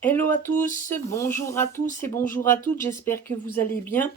Hello à tous, bonjour à tous et bonjour à toutes, j'espère que vous allez bien.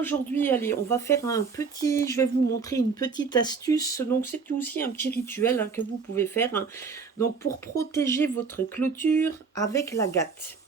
Aujourd'hui, allez, on va faire je vais vous montrer une petite astuce, donc c'est aussi un petit rituel que vous pouvez faire, donc pour protéger votre clôture avec l'agate.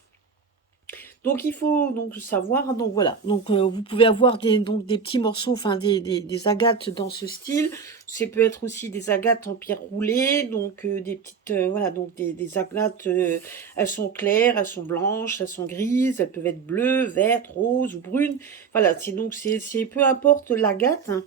Donc il faut donc savoir, donc voilà, donc vous pouvez avoir des petits morceaux, enfin des agates dans ce style. Ça peut être aussi des agates en pierre roulée, donc des petites, voilà, donc des agates, elles sont claires, elles sont blanches, elles sont grises, elles peuvent être bleues, vertes, roses ou brunes. Voilà, c'est peu importe l'agate, hein.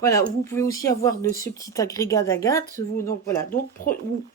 Voilà, vous pouvez aussi avoir de ce petit agrégat d'agates, donc voilà, donc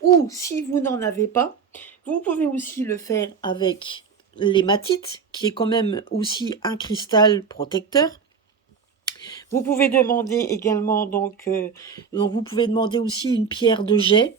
ou si vous n'en avez pas, vous pouvez aussi le faire avec l'hématite, qui est quand même aussi un cristal protecteur. Vous pouvez demander également, donc vous pouvez demander aussi une pierre de jet,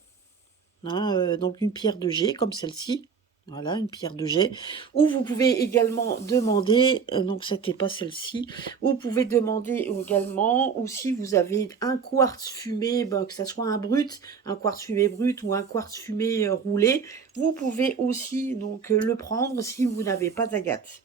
donc une pierre de jet comme celle-ci. Voilà, une pierre de jet. Ou vous pouvez également demander, donc c'était pas celle-ci, vous pouvez demander également, ou si vous avez un quartz fumé, que ça soit un quartz fumé brut ou un quartz fumé roulé, vous pouvez aussi donc le prendre si vous n'avez pas d'agate.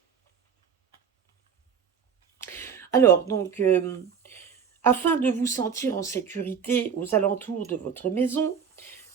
Alors, afin de vous sentir en sécurité aux alentours de votre maison,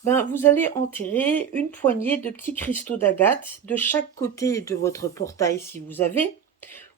vous allez enterrer une poignée de petits cristaux d'agate de chaque côté de votre portail si vous avez,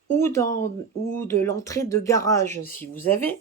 ou de l'entrée de garage si vous avez,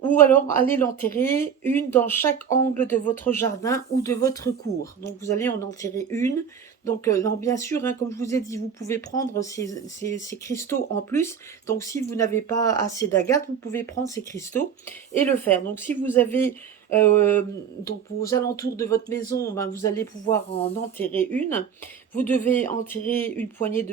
ou alors allez l'enterrer une dans chaque angle de votre jardin ou de votre cour. Donc vous allez en enterrer une. Donc non, bien sûr, comme je vous ai dit, vous pouvez prendre ces cristaux en plus. Donc si vous n'avez pas assez d'agate, vous pouvez prendre ces cristaux et le faire. Donc si vous avez donc aux alentours de votre maison, vous allez pouvoir en enterrer une. Vous devez enterrer une poignée de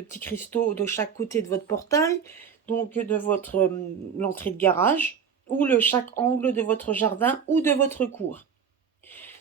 petits cristaux de chaque côté de votre portail, donc de votre l'entrée de garage ou chaque angle de votre jardin ou de votre cour.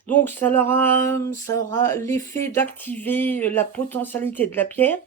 Donc ça aura l'effet d'activer la potentialité de la pierre.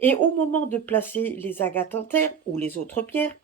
Et au moment de placer les agates en terre ou les autres pierres,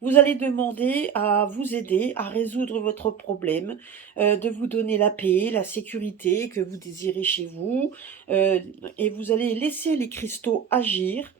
vous allez demander à vous aider à résoudre votre problème, de vous donner la paix, la sécurité que vous désirez chez vous, euh, et vous allez laisser les cristaux agir,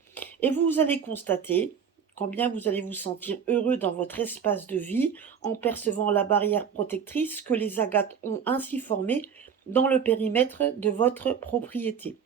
et vous allez constater combien vous allez vous sentir heureux dans votre espace de vie en percevant la barrière protectrice que les agates ont ainsi formée dans le périmètre de votre propriété.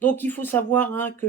Donc il faut savoir que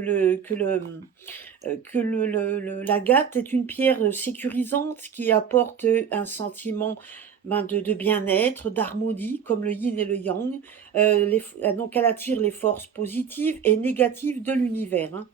l'agate est une pierre sécurisante qui apporte un sentiment de bien-être, d'harmonie, comme le yin et le yang. Donc elle attire les forces positives et négatives de l'univers, hein.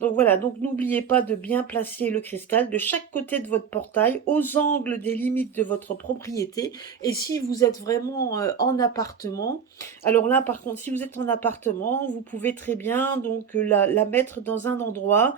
Donc voilà, donc n'oubliez pas de bien placer le cristal de chaque côté de votre portail, aux angles des limites de votre propriété. Et si vous êtes vraiment en appartement, alors là par contre, si vous êtes en appartement, vous pouvez très bien la mettre dans un endroit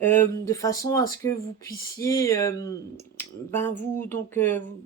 de façon à ce que vous puissiez,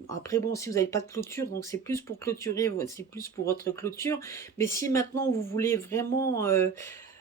après bon, si vous n'avez pas de clôture, donc c'est plus pour clôturer, c'est plus pour votre clôture. Mais si maintenant vous voulez vraiment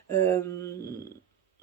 Hem,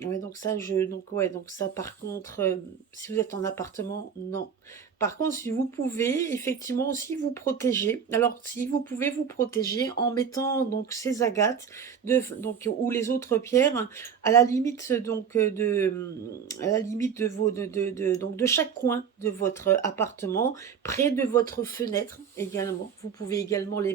ouais, donc ça par contre, si vous êtes en appartement, non. Par contre, si vous pouvez effectivement aussi vous protéger. Alors si vous pouvez vous protéger en mettant donc ces agates ou les autres pierres à la limite à la limite de chaque coin de votre appartement, près de votre fenêtre également. Vous pouvez également les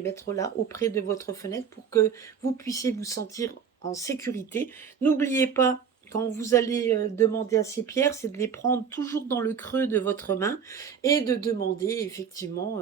mettre là, auprès de votre fenêtre pour que vous puissiez vous sentir en sécurité. N'oubliez pas, quand vous allez demander à ces pierres, c'est de les prendre toujours dans le creux de votre main et de demander effectivement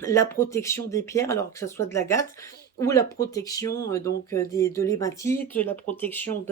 la protection des pierres, alors que ce soit de l'agate ou la protection de l'hématite, la protection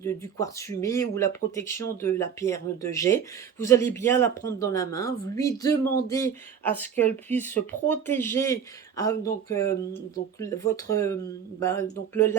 du quartz fumé ou la protection de la pierre de jet. Vous allez bien la prendre dans la main, vous lui demandez à ce qu'elle puisse se protéger la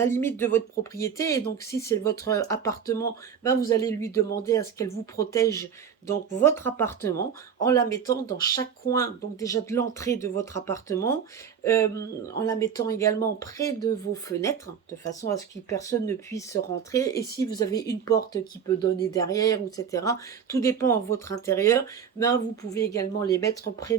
limite de votre propriété. Et donc si c'est votre appartement, vous allez lui demander à ce qu'elle vous protège donc votre appartement en la mettant dans chaque coin, donc déjà de l'entrée de votre appartement, en la mettant également près de vos fenêtres, de façon à ce que personne ne puisse rentrer. Et si vous avez une porte qui peut donner derrière, etc., tout dépend de votre intérieur, vous pouvez également les mettre près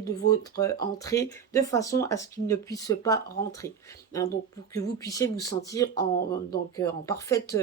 de votre entrée, de façon à ce qu'ils ne puisse pas rentrer. Hein, donc pour que vous puissiez vous sentir en parfaite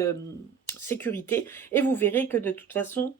sécurité. Et vous verrez que de toute façon,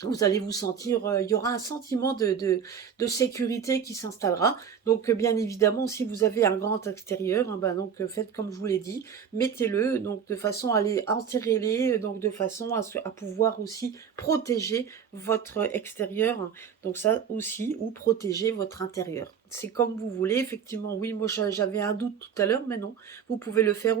vous allez vous sentir, il y aura un sentiment de sécurité qui s'installera. Donc, bien évidemment, si vous avez un grand extérieur, hein, ben, donc, faites comme je vous l'ai dit, mettez-le, donc, de façon à les enterrez-les, donc, de façon à pouvoir aussi protéger votre extérieur. Hein. Donc, ça aussi, ou protéger votre intérieur. C'est comme vous voulez, effectivement, oui, moi, j'avais un doute tout à l'heure, mais non, vous pouvez le faire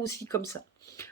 aussi comme ça.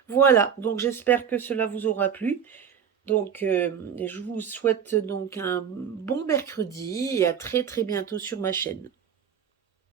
Voilà, donc, j'espère que cela vous aura plu. Donc, je vous souhaite donc un bon mercredi et à très très bientôt sur ma chaîne.